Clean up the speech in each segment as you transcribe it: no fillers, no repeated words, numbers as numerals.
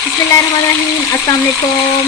बिस्मिल्लाहिर्रहमानिर्रहीम, अस्सलाम वालेकुम।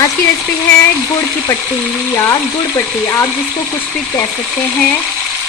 आज की रेसिपी है गुड़ की पट्टी या गुड़ पट्टी, आप जिसको कुछ भी कह सकते हैं।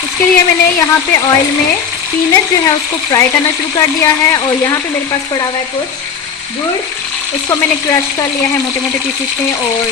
उसके लिए मैंने यहाँ पे ऑयल में पीनट जो है उसको फ्राई करना शुरू कर दिया है और यहाँ पे मेरे पास पड़ा हुआ है कुछ गुड़, उसको मैंने क्रश कर लिया है मोटे मोटे पीसेस में और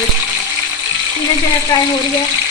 पीनट जो है फ्राई हो रही है।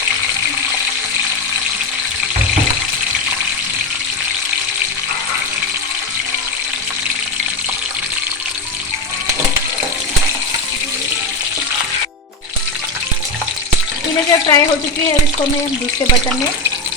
पीनट जब फ्राई हो चुकी है इसको मैं दूसरे बर्तन में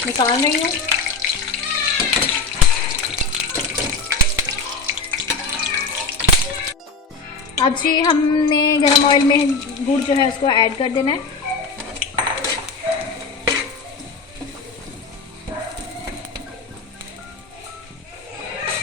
निकाल रही हूँ। अब जी हमने गरम ऑयल में गुड़ जो है उसको ऐड कर देना है।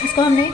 इसको हमने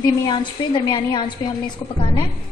धीमी आंच पे, दरमियानी आंच पे हमने इसको पकाना है।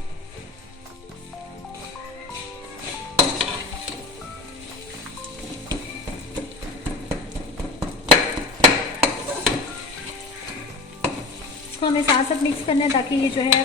इसको हमें साथ साथ मिक्स करना है ताकि ये जो है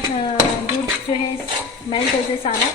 दूध जो है मेल्ट हो जाए सारा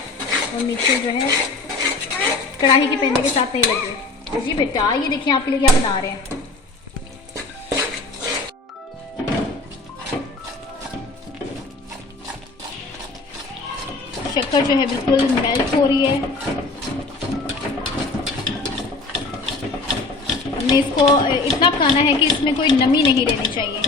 और नीचे जो है कढ़ाई के पेंदे के साथ नहीं लगे। तो जी बेटा, ये देखिए आपके लिए क्या बना रहे हैं। शक्कर जो है बिल्कुल मेल्ट हो रही है। हमने इसको इतना पकाना है कि इसमें कोई नमी नहीं रहनी चाहिए।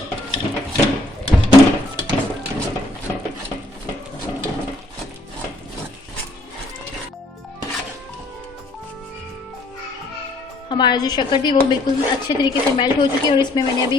हमारा जो शक्कर थी वो बिल्कुल अच्छे तरीके से मेल्ट हो चुकी है और इसमें मैंने अभी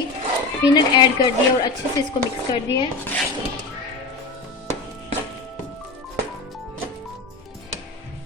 पीनट ऐड कर दिया और अच्छे से इसको मिक्स कर दिया है।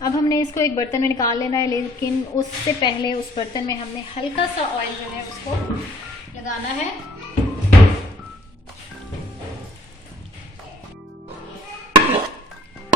अब हमने इसको एक बर्तन में निकाल लेना है, लेकिन उससे पहले उस बर्तन में हमने हल्का सा ऑयल जो है उसको लगाना है।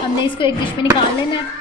हमने इसको एक डिश में निकाल लेना है।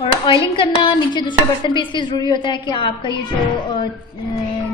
और ऑयलिंग करना नीचे दूसरे बर्तन पे इसलिए ज़रूरी होता है कि आपका ये जो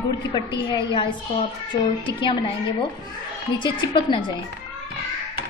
गुड़ की पट्टी है या इसको आप जो टिक्कियाँ बनाएंगे वो नीचे चिपक ना जाए।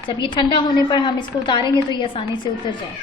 जब ये ठंडा होने पर हम इसको उतारेंगे तो ये आसानी से उतर जाए।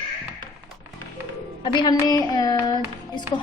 अभी हमने इसको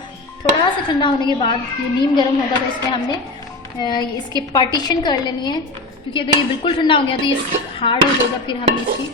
थोड़ा सा ठंडा होने के बाद ये नीम गर्म होगा तो इसमें हमने इसके पार्टीशन कर लेनी है, क्योंकि अगर ये बिल्कुल ठंडा हो गया तो ये हार्ड हो जाएगा, फिर हम इसकी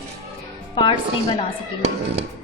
पार्ट्स नहीं बना सकेंगे।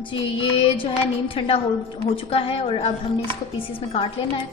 जी ये जो है नीम ठंडा हो चुका है और अब हमने इसको पीसेस में काट लेना है।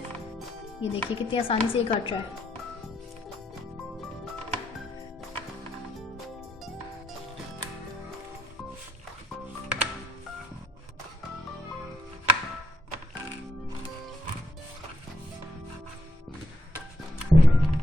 ये देखिए कितनी आसानी से ये कट रहा है।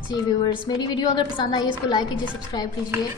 जी व्यूअर्स, मेरी वीडियो अगर पसंद आई है इसको लाइक कीजिए, सब्सक्राइब कीजिए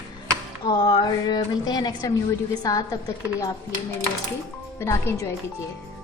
और मिलते हैं नेक्स्ट टाइम न्यू वीडियो के साथ। तब तक के लिए आप ये मेरी रेसिपी बना के एंजॉय कीजिए।